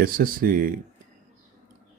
SSC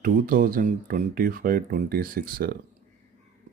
2025-26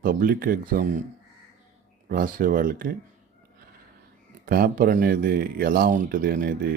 public exam రాసే వాళ్ళకి paper అనేది ఎలా ఉంటుంది అనేది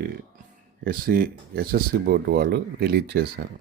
ఎస్ఎస్సి బోర్డు వాళ్ళు రిలీజ్ చేశారు.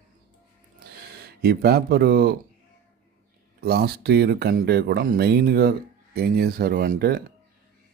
ఈ పేపరు లాస్ట్ ఇయర్ కంటే కూడా మెయిన్గా ఏం చేశారు అంటే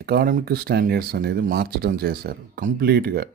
అకాడమిక్ స్టాండర్డ్స్ అనేది మార్చడం చేశారు. కంప్లీట్గా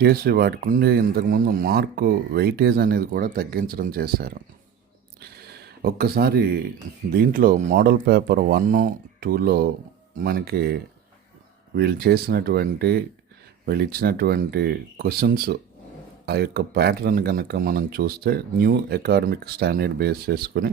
చేసి వాటికి ఉండే ఇంతకుముందు మార్కు వెయిటేజ్ అనేది కూడా తగ్గించడం చేశారు. ఒక్కసారి దీంట్లో మోడల్ పేపర్ 1, 2లో మనకి వీళ్ళు ఇచ్చినటువంటి క్వశ్చన్స్ ఆ యొక్క ప్యాటర్న్ కనుక మనం చూస్తే న్యూ అకాడమిక్ స్టాండర్డ్ బేస్ చేసుకుని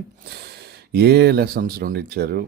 ఏ లెసన్స్ రెండు ఇచ్చారు,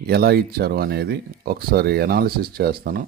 ఎలా ఇచ్చారు అనేది ఒకసారి అనాలిసిస్ చేస్తాను,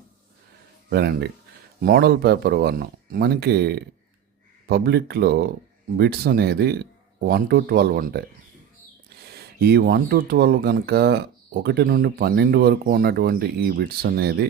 వినండి. మోడల్ పేపర్ 1 మనకి పబ్లిక్లో బిట్స్ అనేది 1 to 12 ఉంటాయి. ఈ 1 to 12 కనుక 1 నుండి 12 వరకు ఉన్నటువంటి ఈ బిట్స్ అనేది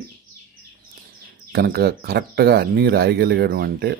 కనుక కరెక్ట్గా అన్నీ రాయగలిగాడు అంటే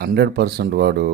100% వాడు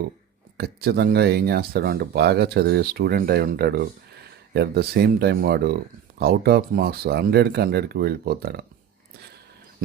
ఖచ్చితంగా ఏం చేస్తాడు అంటే బాగా చదివే స్టూడెంట్ అయి ఉంటాడు. ఎట్ ద సేమ్ టైం వాడు అవుట్ ఆఫ్ మార్క్స్ 100కి 100కి వెళ్ళిపోతాడు.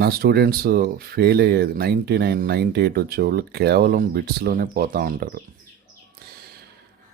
నా స్టూడెంట్స్ ఫెయిల్ అయ్యేది 99, 98 వచ్చేవాళ్ళు కేవలం బిట్స్లోనే పోతూ ఉంటారు.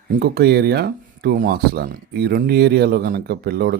ఇంకొక ఏరియా 2 మార్క్స్లోని. ఈ 2 ఏరియాలో కనుక పిల్లోడు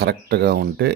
కరెక్ట్గా ఉంటే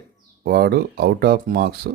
వాడు అవుట్ ఆఫ్ మార్క్స్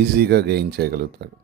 ఈజీగా గెయిన్ చేయగలుగుతాడు.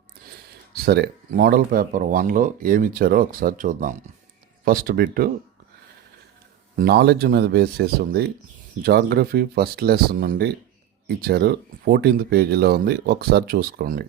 సరే, మోడల్ పేపర్ 1లో ఏమిచ్చారో ఒకసారి చూద్దాం. ఫస్ట్ బిట్ నాలెడ్జ్ మీద బేస్ చేసి ఉంది. జాగ్రఫీ ఫస్ట్ లెసన్ నుండి ఇచ్చారు. 14th పేజీలో ఉంది, ఒకసారి చూసుకోండి.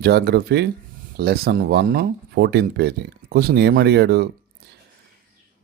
Geography lesson 1, 14th page. Question ఏమడిగాడు?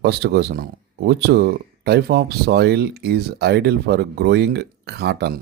First question, which type of soil is ideal for growing cotton?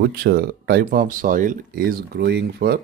Which type of soil is growing for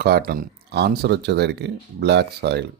cotton? Answer వచ్చేసరికి బ్లాక్ సాయిల్.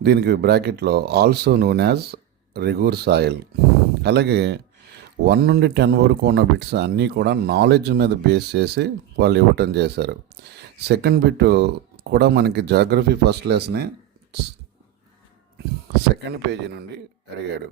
దీనికి బ్రాకెట్లో also known as regur soil. అలాగే 1 నుండి 10 వరకు ఉన్న bits అన్నీ కూడా నాలెడ్జ్ మీద బేస్ చేసి వాళ్ళు ఇవ్వటం చేశారు. సెకండ్ బిట్ కూడా మనకి జాగ్రఫీ ఫస్ట్ లెసనే 2nd పేజీ నుండి అడిగాడు.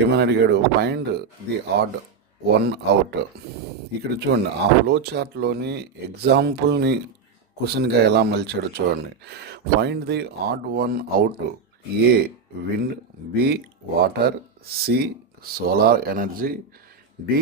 ఏమని అడిగాడు? Find the odd one out. ఇక్కడ చూడండి, ఆ ఫ్లో చార్ట్లోని ఎగ్జాంపుల్ని క్వశ్చన్గా ఎలా మలిచాడు చూడండి. Find the odd one out. A wind, B water, C solar energy, D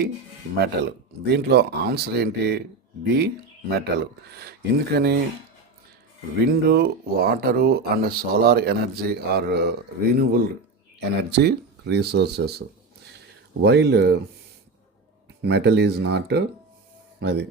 metal. దీంట్లో ఆన్సర్ ఏంటి? D metal. ఎందుకని? Wind, water and solar energy are renewable energy resources, while metal is not. అది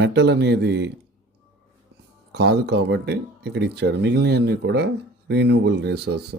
metal అనేది కాదు కాబట్టి ఇక్కడ ఇచ్చాడు. మిగిలినవన్నీ కూడా రీన్యూవబుల్ రీసోర్స్.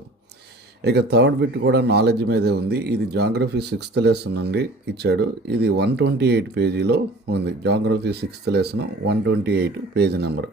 ఇక థర్డ్ బిట్ కూడా నాలెడ్జ్ మీదే ఉంది. ఇది జాగ్రఫీ 6th లెసన్ నుండి ఇచ్చాడు. ఇది 128 పేజీలో ఉంది. Geography 6th lesson 128 page number.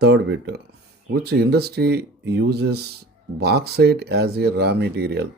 Third bit, which industry uses bauxite as a raw material?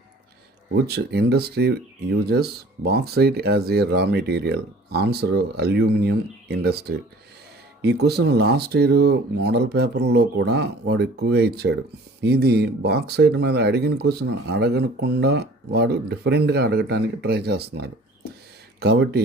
Which industry uses bauxite as a raw material? Answer aluminium industry. ఈ క్వశ్చన్ లాస్ట్ ఇయర్ మోడల్ పేపర్లో కూడా వాడు ఎక్కువగా ఇచ్చాడు. ఇది బాక్సైట్ మీద అడిగిన question అడగకుండా వాడు డిఫరెంట్గా అడగటానికి ట్రై చేస్తున్నాడు. కాబట్టి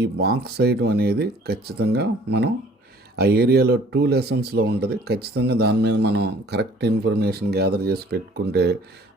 ఈ బాక్సైట్ అనేది ఖచ్చితంగా మనం ఆ ఏరియాలో 2 లెసన్స్లో ఉంటుంది. ఖచ్చితంగా దాని మీద మనం కరెక్ట్ ఇన్ఫర్మేషన్ గ్యాదర్ చేసి పెట్టుకుంటే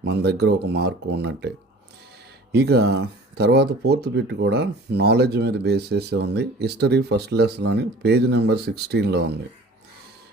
మన దగ్గర ఒక మార్కు ఉన్నట్టే. ఇక తర్వాత 4th బిట్ కూడా నాలెడ్జ్ మీద బేస్ చేసి ఉంది. హిస్టరీ ఫస్ట్ లెసన్లోని పేజ్ నెంబర్ 16లో ఉంది.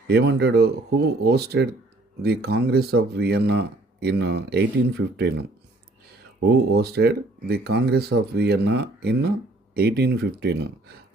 ఏమంటాడు? Who hosted the Congress of Vienna in 1815? Who hosted the Congress of Vienna in 1815?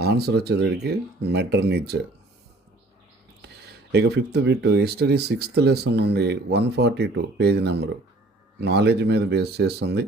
Answer వచ్చేసరికి మెటర్నిచ్. ఇక 5th bit history 6th lesson నుండి 142 పేజ్ నెంబరు. నాలెడ్జ్ మీద బేస్ చేస్తుంది.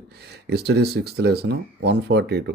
History 6th lesson 142.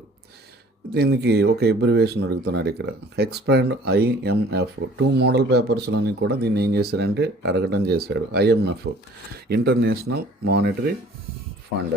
దీనికి ఒక ఎబ్రివేషన్ అడుగుతున్నాడు ఇక్కడ. Expand IMF. 2 మోడల్ పేపర్స్లోని కూడా దీన్ని ఏం చేశారంటే అడగటం చేశాడు. IMF international monetary fund.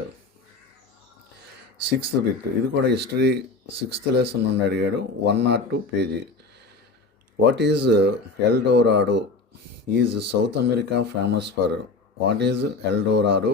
6th bit ఇది కూడా హిస్టరీ 6th లెసన్ నుండి అడిగాడు. 102 page. What is El Dorado is South America famous for? What is El Dorado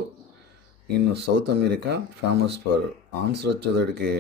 in South America famous for? Answer వచ్చేటడికి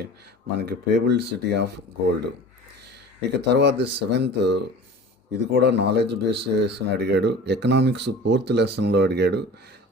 మనకి పేబుల్డ్ సిటీ ఆఫ్ గోల్డ్. ఇక తర్వాత 7th, ఇది కూడా నాలెడ్జ్ బేస్ చేసుకుని అడిగాడు. ఎకనామిక్స్ 4th లెసన్లో అడిగాడు.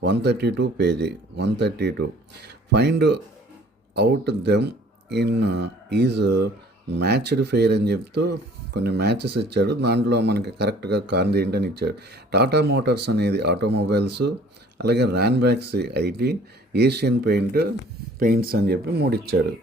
132 page 132. Find out them in is matched fair అని చెప్తూ కొన్ని మ్యాచెస్ ఇచ్చాడు. దాంట్లో మనకి కరెక్ట్గా కాంది ఏంటని ఇచ్చాడు. టాటా మోటార్స్ అనేది ఆటోమొబైల్స్, అలాగే ర్యాన్బ్యాక్సీ ఐటీ, ఏషియన్ పెయింట్స్ అని చెప్పి 3 ఇచ్చాడు.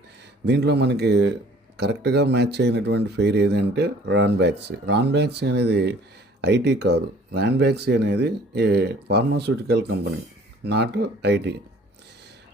దీంట్లో మనకి కరెక్ట్గా మ్యాచ్ అయినటువంటి ఫెయిర్ ఏదంటే రాన్బ్యాక్సీ అనేది ఐటీ కాదు. రాన్బ్యాక్సీ అనేది ఏ ఫార్మాస్యూటికల్ కంపెనీ, నాట్ ఐటీ.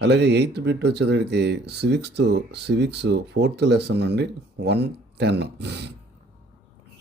అలాగే 8th బిట్ వచ్చేసరికి సివిక్స్ 4th లెసన్ నుండి 110.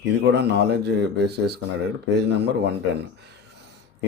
ఇది కూడా నాలెడ్జ్ బేస్ చేసుకున్నాడు. Page number 110.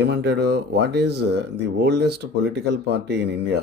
ఏమంటాడు? What is the oldest political party in India?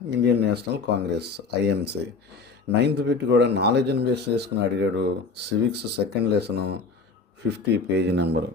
Indian national Congress, INC. 9th bit కూడా నాలెడ్జ్ని బేస్ చేసుకుని అడిగాడు. Civics 2nd lesson 50 page number.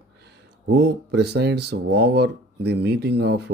Who presides over the meeting of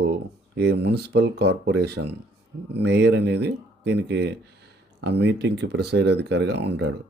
A municipal corporation? Mayor అనేది దీనికి ఆ మీటింగ్కి preside అధికారిగా ఉంటాడు.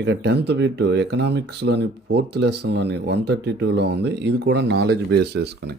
ఇక 10th బిట్ ఎకనామిక్స్లోని 4th లెసన్లోని 132లో ఉంది. ఇది కూడా నాలెడ్జ్ బేస్ చేసుకుని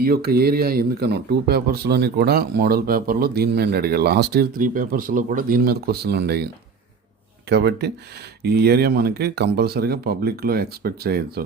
ఈ యొక్క ఏరియా ఎందుకనో 2 పేపర్స్లోని కూడా మోడల్ పేపర్లో దీని మీద అడిగాడు. లాస్ట్ ఇయర్ 3 పేపర్స్లో కూడా దీని మీద క్వశ్చన్లు ఉండేవి. కాబట్టి ఈ ఏరియా మనకి కంపల్సరీగా పబ్లిక్లో ఎక్స్పెక్ట్ చేయొచ్చు.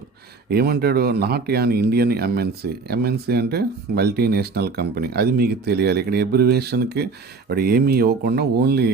ఏమంటాడు? నాట్ యాన్ ఇండియన్ ఎంఎన్సీ అంటే మల్టీనేషనల్ కంపెనీ, అది మీకు తెలియాలి. ఇక్కడ ఎబ్రివేషన్కి వాడు ఏమీ ఇవ్వకుండా only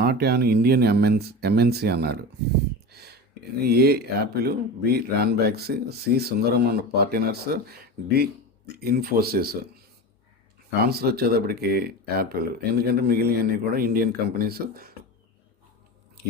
not an Indian MNC అన్నాడు. A Apple, B Ranbaxy, C Sundaram and partners, D Infosys. Answer వచ్చేటప్పటికి యాపిల్. ఎందుకంటే మిగిలినవన్నీ కూడా Indian companies,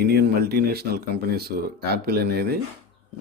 Indian multinational companies. Apple అనేది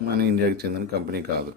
మన ఇండియాకి చెందిన కంపెనీ కాదు.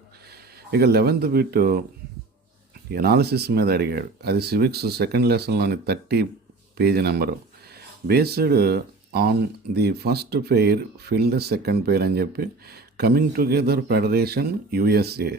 ఇక 11th బిట్ ఎనాలిసిస్ మీద అడిగాడు. అది civics 2nd లెసన్లోని 30 page number. Based on the first pair fill the second pair అని చెప్పి కమింగ్ టుగెదర్ ఫెడరేషన్ యుఎస్ఏ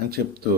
అని చెప్తూ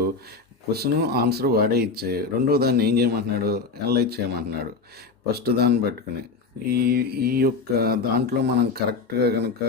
క్వశ్చన్ ఆన్సర్ వాడే ఇచ్చే రెండో దాన్ని ఏం చేయమంటున్నాడు? అనలైజ్ చేయమంటున్నాడు. ఫస్ట్ దాన్ని పట్టుకుని ఈ యొక్క దాంట్లో మనం కరెక్ట్గా కనుక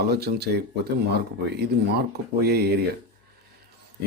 ఆలోచన చేయకపోతే ఇది మార్కు పోయే ఏరియా.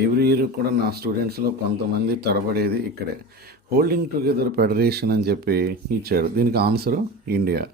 ఎవ్రీ ఇయర్ కూడా నా స్టూడెంట్స్లో కొంతమంది తడబడేది ఇక్కడే. హోల్డింగ్ టుగెదర్ ఫెడరేషన్ అని చెప్పి ఇచ్చాడు. దీనికి ఆన్సరు ఇండియా.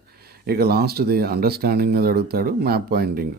ఇక లాస్ట్ది అండర్స్టాండింగ్ మీద అడుగుతాడు, మ్యాప్ పాయింటింగ్.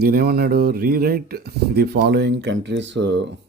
దీని ఏమన్నాడు? Rewrite the following countries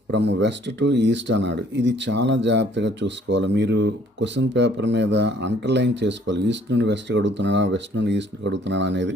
from west to east అన్నాడు. ఇది చాలా జాగ్రత్తగా చూసుకోవాలి. మీరు క్వశ్చన్ పేపర్ మీద అండర్లైన్ చేసుకోవాలి. ఈస్ట్ నుండి వెస్ట్కి అడుగుతున్నాడా, వెస్ట్ నుండి ఈస్ట్కి అడుగుతున్నాడా అనేది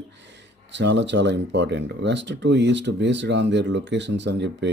చాలా చాలా important. West to east based on their locations అని చెప్పి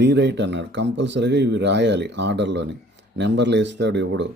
రీరైట్ అన్నాడు. కంపల్సరీగా ఇవి రాయాలి ఆర్డర్లోని. నెంబర్లు వేస్తాడు ఇవ్వడు.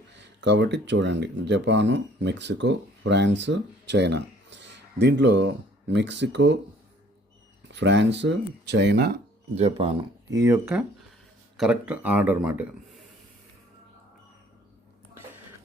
కాబట్టి చూడండి, జపాను, మెక్సికో, ఫ్రాన్స్, చైనా. దీంట్లో మెక్సికో, ఫ్రాన్స్, చైనా, జపాను ఈ యొక్క కరెక్ట్ ఆర్డర్ అన్నమాట.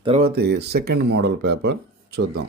తర్వాత 2nd మోడల్ పేపర్ చూద్దాం.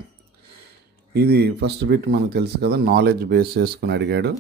ఇది ఫస్ట్ బిట్ మనకు తెలుసు కదా, నాలెడ్జ్ బేస్ చేసుకుని అడిగాడు.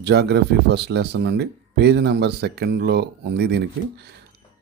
జాగ్రఫీ 1st లెసన్ నుండి పేజ్ నెంబర్ 2లో ఉంది. దీనికి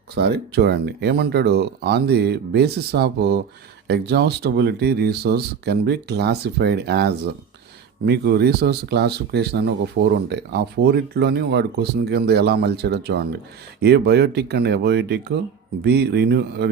ఒకసారి చూడండి. ఏమంటాడు? On the basis of exhaustibility resource can be classified as. మీకు రీసోర్స్ క్లాసిఫికేషన్ అని ఒక 4 ఉంటాయి. ఆ 4 వాడు క్వశ్చన్ కింద ఎలా మలిచాడో చూడండి. A biotic and abiotic, B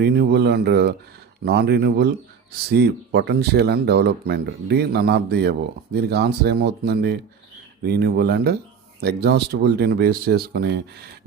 renewable and non renewable, C potential and development, D none of the above. దీనికి ఆన్సర్ ఏమవుతుందండి? రీన్యూబుల్ అండ్ ఎగ్జాస్టబిలిటీని బేస్ చేసుకుని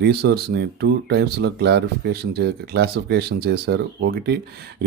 రీసోర్స్ని 2 టైప్స్లో క్లాసిఫికేషన్ చేశారు. ఒకటి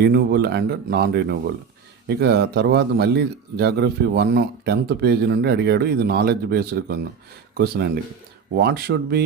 రీన్యూబుల్ అండ్ నాన్ రీన్యూబుల్. ఇక తర్వాత మళ్ళీ జాగ్రఫీ 1 10th పేజీ నుండి అడిగాడు. ఇది నాలెడ్జ్ బేస్డ్ క్వశ్చన్ అండి. What should be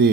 the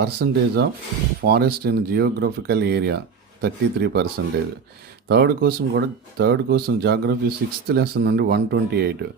percentage of forest in geographical area? 33%. Third question geography 6th lesson నుండి 128.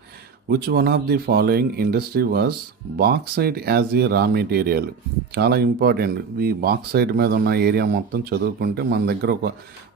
Which one of the following industry was bauxite as a raw material? చాలా important. ఈ bauxite మీద ఉన్న area మొత్తం చదువుకుంటే మన దగ్గర ఒక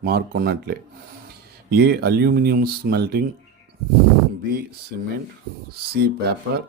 మార్క్ ఉన్నట్లే. A aluminium smelting, B cement, C paper,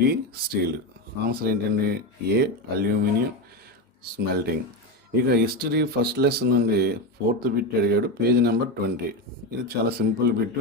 D steel. Answer ఏంటండి? A aluminium smelting. ఇక హిస్టరీ ఫస్ట్ లెసన్ నుండి 4th బిట్ అడిగాడు, పేజ్ నెంబర్ 20. ఇది చాలా simple bit.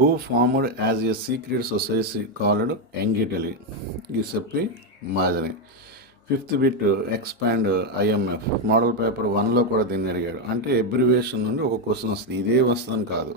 Who formed as a secret society called Young Italy? Giuseppe మాదిరి. 5th bit expand IMF. Model paper 1లో కూడా దీన్ని అడిగాడు. అంటే ఎబ్రివేషన్ నుండి ఒక క్వశ్చన్ వస్తుంది, ఇదే వస్తుందని కాదు,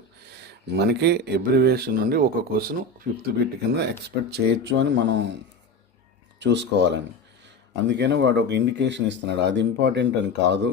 మనకి ఎబ్రివేషన్ నుండి ఒక క్వశ్చన్ 5th బిట్ కింద ఎక్స్పెక్ట్ చేయొచ్చు అని మనం చూసుకోవాలని. అందుకనే వాడు ఒక ఇండికేషన్ ఇస్తున్నాడు, అది ఇంపార్టెంట్ అని కాదు.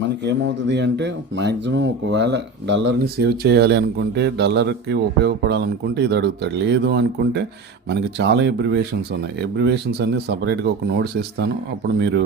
మనకి ఏమవుతుంది అంటే మ్యాక్సిమం ఒకవేళ డాలర్ని సేవ్ చేయాలి అనుకుంటే, డాలర్కి ఉపయోగపడాలనుకుంటే ఇది అడుగుతాడు. లేదు అనుకుంటే మనకి చాలా ఎబ్రివేషన్స్ ఉన్నాయి. ఎబ్రివేషన్స్ అన్నీ సపరేట్గా ఒక నోట్స్ ఇస్తాను, అప్పుడు మీరు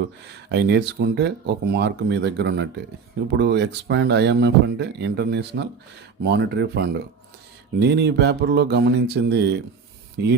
అవి నేర్చుకుంటే ఒక మార్క్ మీ దగ్గర ఉన్నట్టే. ఇప్పుడు ఎక్స్పాండ్ ఐఎంఎఫ్ అంటే ఇంటర్నేషనల్ మానిటరీ ఫండ్. నేను ఈ పేపర్లో గమనించింది, ఈ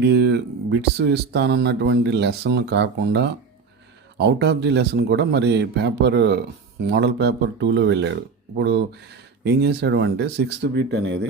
బిట్స్ ఇస్తానన్నటువంటి లెసన్లు కాకుండా అవుట్ ఆఫ్ ది లెసన్ కూడా మరి మోడల్ పేపర్ 2లో వెళ్ళాడు. ఇప్పుడు ఏం చేశాడు అంటే 6th బిట్ అనేది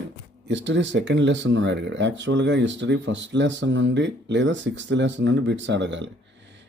హిస్టరీ సెకండ్ లెసన్ నుండి అడిగాడు. యాక్చువల్గా హిస్టరీ ఫస్ట్ లెసన్ నుండి లేదా 6th లెసన్ నుండి బిట్స్ అడగాలి.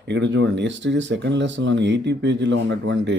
ఇక్కడ చూడండి, హిస్టరీ సెకండ్ లెసన్లోని 80 పేజీలో ఉన్నటువంటి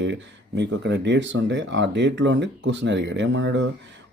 మీకు అక్కడ డేట్స్ ఉంటాయి, ఆ డేట్లో ఉండి క్వశ్చన్ అడిగాడు. ఏమన్నాడు?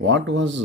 What was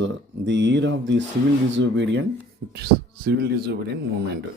the year of the civil disobedient movement?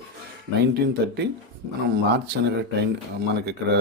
1930. మనం మార్చ్ అనే టైం మనకి ఇక్కడ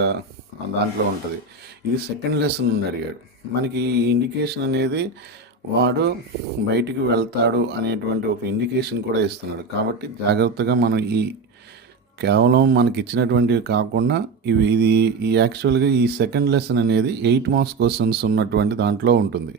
దాంట్లో ఉంటుంది. ఇది సెకండ్ లెసన్ నుండి అడిగాడు. మనకి ఈ ఇండికేషన్ అనేది వాడు బయటికి వెళ్తాడు అనేటువంటి ఒక ఇండికేషన్ కూడా ఇస్తున్నాడు. కాబట్టి జాగ్రత్తగా మనం కేవలం మనకి ఇచ్చినటువంటివి కాకుండా ఈ యాక్చువల్గా ఈ సెకండ్ లెసన్ అనేది 8 మార్క్స్ క్వశ్చన్స్ ఉన్నటువంటి దాంట్లో ఉంటుంది.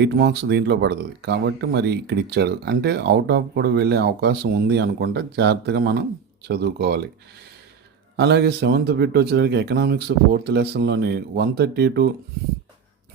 8 మార్క్స్ దీంట్లో పడుతుంది. కాబట్టి మరి ఇక్కడ ఇచ్చాడు అంటే అవుట్ ఆఫ్ కూడా వెళ్ళే అవకాశం ఉంది అనుకుంటే జాగ్రత్తగా మనం చదువుకోవాలి. అలాగే 7th బిట్ వచ్చేసరికి ఎకనామిక్స్ 4th లెసన్లోని 132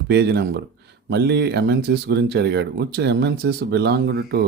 పేజ్ నెంబర్. మళ్ళీ ఎంఎన్సీస్ గురించి అడిగాడు. Which MNCs belonged to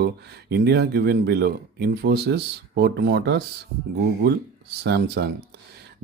India given below? Infosys, Ford Motors, Google, Samsung.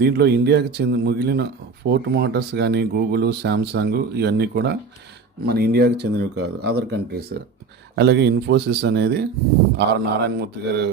దీంట్లో ఇండియాకి మిగిలిన పోర్ట్ మోటార్స్ కానీ గూగుల్, శాంసంగ్ ఇవన్నీ కూడా మన ఇండియాకి చెందినవి కాదు, అదర్ కంట్రీస్. అలాగే ఇన్ఫోసిస్ అనేది ఆర్ నారాయణమూర్తి గారు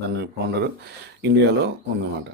దాని ఫౌండరు, ఇండియాలో ఉందన్నమాట.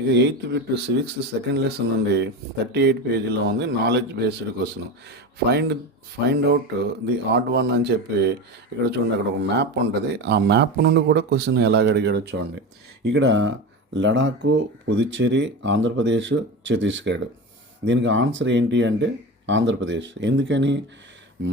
ఇక 8th bit civics second lesson నుండి 38 పేజీలో ఉంది, knowledge based question. Find out the odd one అని చెప్పి ఇక్కడ చూడండి, అక్కడ ఒక మ్యాప్ ఉంటుంది, ఆ మ్యాప్ నుండి కూడా క్వశ్చన్ ఎలాగ అడిగాడో చూడండి. ఇక్కడ లడాఖ్, పుదుచ్చేరి, ఆంధ్రప్రదేశ్, ఛత్తీస్గఢ్. దీనికి ఆన్సర్ ఏంటి అంటే ఆంధ్రప్రదేశ్. ఎందుకని?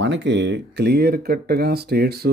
మనకి క్లియర్ కట్గా స్టేట్స్,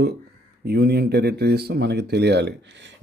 యూనియన్ టెరిటరీస్ మనకి తెలియాలి.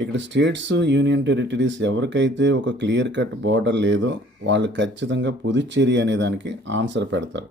ఇక్కడ స్టేట్స్, యూనియన్ టెరిటరీస్ ఎవరికైతే ఒక క్లియర్ కట్ బార్డర్ లేదో వాళ్ళు ఖచ్చితంగా పుదుచ్చేరి అనే దానికి ఆన్సర్ పెడతారు.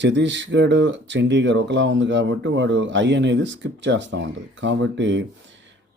ఛత్తీస్గఢ్, చండీగఢ్ ఒకలా ఉంది కాబట్టి వాడు ఐ అనేది స్కిప్ చేస్తూ ఉంటుంది. కాబట్టి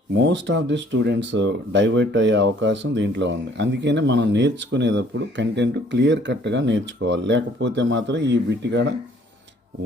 most of the students divert అయ్యే అవకాశం దీంట్లో ఉంది. అందుకనే మనం నేర్చుకునేటప్పుడు కంటెంట్ క్లియర్ కట్గా నేర్చుకోవాలి. లేకపోతే మాత్రం ఈ బిట్టిగాడ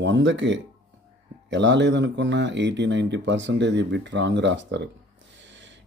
100కి ఎలా లేదనుకున్నా 80-90% ఈ బిట్ రాంగ్ రాస్తారు.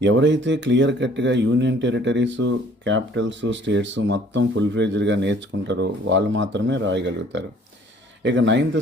ఎవరైతే క్లియర్ కట్గా యూనియన్ టెరిటరీస్, క్యాపిటల్స్, స్టేట్స్ మొత్తం ఫుల్ ఫ్లెడ్జ్డ్గా నేర్చుకుంటారో వాళ్ళు మాత్రమే రాయగలుగుతారు. ఇక 9th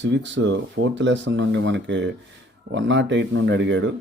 సివిక్స్ 4th లెసన్ నుండి మనకి 108 నుండి అడిగాడు.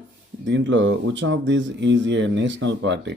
దీంట్లో which of these is a national party?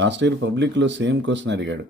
Last year పబ్లిక్లో సేమ్ క్వశ్చన్ అడిగాడు.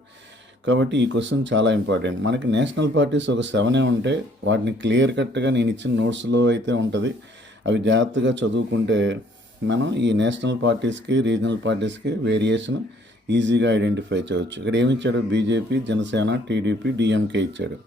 కాబట్టి ఈ క్వశ్చన్ చాలా ఇంపార్టెంట్. మనకి నేషనల్ పార్టీస్ ఒక 7 ఉంటే వాటిని క్లియర్ కట్గా నేను ఇచ్చిన నోట్స్లో అయితే ఉంటుంది, అవి జాగ్రత్తగా చదువుకుంటే మనం ఈ నేషనల్ పార్టీస్కి, రీజనల్ పార్టీస్కి వేరియేషన్ ఈజీగా ఐడెంటిఫై చేయవచ్చు. ఇక్కడ ఏమి ఇచ్చాడు? బీజేపీ, జనసేన, టీడీపీ, డిఎంకే ఇచ్చాడు.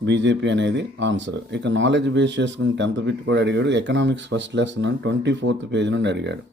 బీజేపీ అనేది ఆన్సర్. ఇక నాలెడ్జ్ బేస్ చేసుకుని 10th బిట్ కూడా అడిగాడు. Economics first lesson 24th page నుండి అడిగాడు.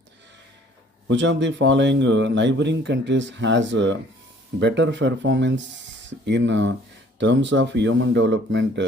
Which of the following neighbouring countries has better performance in terms of human development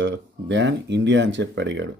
than India అని చెప్పి అడిగాడు.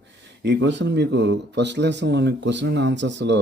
ఈ క్వశ్చన్ మీకు ఫస్ట్ లెసన్లోని క్వశ్చన్ అండ్ ఆన్సర్స్లో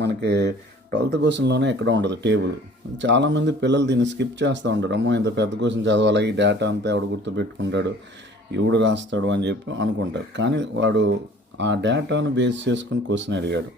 మనకి 12th క్వశ్చన్లోనే ఎక్కడ ఉండదు టేబుల్. చాలామంది పిల్లలు దీన్ని స్కిప్ చేస్తూ ఉంటారు. అమ్మో ఇంత పెద్ద క్వశ్చన్ చదవాలి, ఈ డేటా అంతా ఎవడు గుర్తుపెట్టుకుంటాడు, ఎవడు రాస్తాడు అని చెప్పి అనుకుంటారు. కానీ వాడు ఆ డేటాను బేస్ చేసుకుని క్వశ్చన్ అడిగాడు.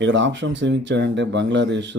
ఇక్కడ ఆప్షన్స్ ఏమి ఇచ్చాడంటే బంగ్లాదేశ్,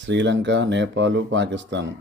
శ్రీలంక, నేపాల్, పాకిస్తాన్.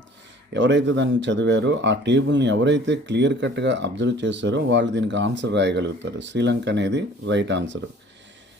ఎవరైతే దాన్ని చదివారో ఆ టేబుల్ని ఎవరైతే క్లియర్ కట్గా అబ్జర్వ్ చేశారో వాళ్ళు దీనికి ఆన్సర్ రాయగలుగుతారు. శ్రీలంక అనేది రైట్ ఆన్సర్.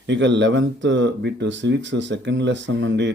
ఇక 11th bit civics second lesson నుండి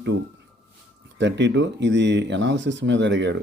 32 ఇది ఎనాలిసిస్ మీద అడిగాడు.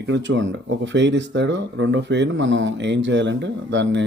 ఇక్కడ చూడండి, ఒక ఫెయిర్ ఇస్తాడు, రెండో ఫెయిర్ని మనం ఏం చేయాలంటే దాన్ని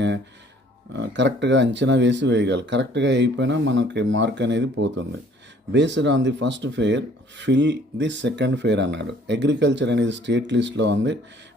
కరెక్ట్గా అంచనా వేసి వేయగలి. కరెక్ట్గా అయిపోయినా మనకి మార్క్ అనేది పోతుంది. Based on the first fair fill the second fair అన్నాడు. అగ్రికల్చర్ అనేది స్టేట్ లిస్ట్లో ఉంది,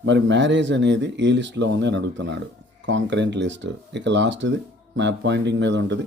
మరి మ్యారేజ్ అనేది ఏ లిస్ట్లో ఉంది అని అడుగుతున్నాడు. Concurrent list. ఇక లాస్ట్ది మ్యాప్ పాయింటింగ్ మీద ఉంటుంది.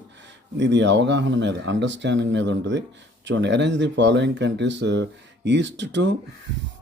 ఇది అవగాహన మీద, అండర్స్టాండింగ్ మీద ఉంటుంది. చూడండి, arrange the following countries east to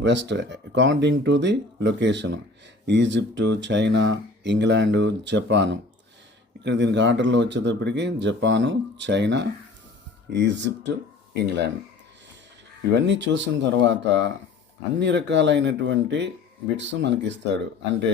west according to the location. Egypt, China, England, Japan. ఇక్కడ దీనికి ఆర్డర్లో వచ్చేటప్పటికి జపాను, చైనా, ఈజిప్ట్, ఇంగ్లాండ్. ఇవన్నీ చూసిన తర్వాత అన్ని రకాలైనటువంటి బిట్స్ మనకి ఇస్తాడు. అంటే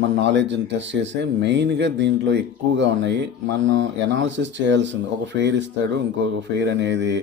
మన నాలెడ్జ్ని టెస్ట్ చేసే మెయిన్గా దీంట్లో ఎక్కువగా ఉన్నాయి. మనం ఎనాలిసిస్ చేయాల్సింది, ఒక ఫెయిర్ ఇస్తాడు, ఇంకొక ఫెయిర్ అనేది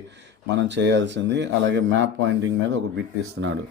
మనం చేయాల్సింది. అలాగే మ్యాప్ పాయింటింగ్ మీద ఒక బిట్ ఇస్తున్నాడు.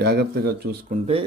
జాగ్రత్తగా చూసుకుంటే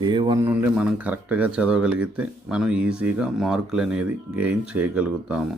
డే 1 నుండి మనం కరెక్ట్గా చదవగలిగితే మనం ఈజీగా మార్కులు అనేది గెయిన్ చేయగలుగుతాము.